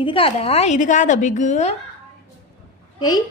ఇది కాదా, ఇది కాదా బిగ్గు? ఏయ్,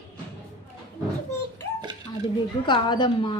అది బిగ్గు కాదమ్మా,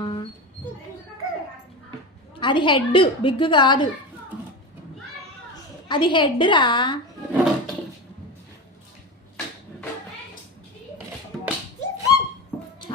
అది హెడ్, బిగ్గు కాదు, అది హెడ్ రా.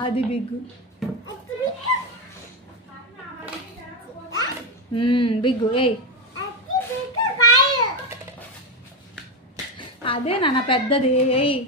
అది బిగ్గు. బిగ్గు. ఏయ్, అదే నాన్న పెద్దది. ఏయ్,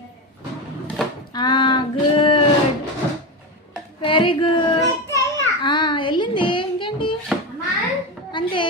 గుడ్, వెరీ గుడ్. వెళ్ళింది, ఇంకేంటి అంతే.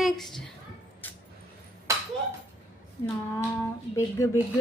నెక్స్ట్. No, big big.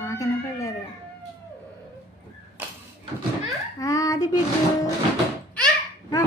నాకు వినపడలేదు. అది బిగ్,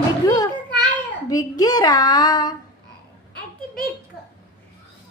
బిగ్గు, బిగ్గేరా.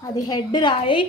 అది హెడ్ రాయి.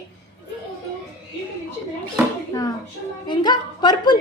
ఇంకా పర్పుల్,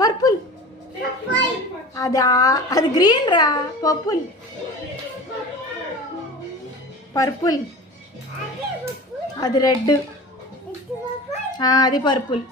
పర్పుల్. అది గ్రీన్ రా. Purple, purple. అది రెడ్. అది పర్పుల్.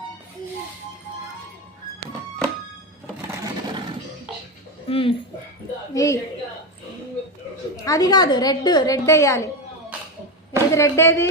అది కాదు, రెడ్. రెడ్ వేయాలి. ఏది రెడ్? ఏది?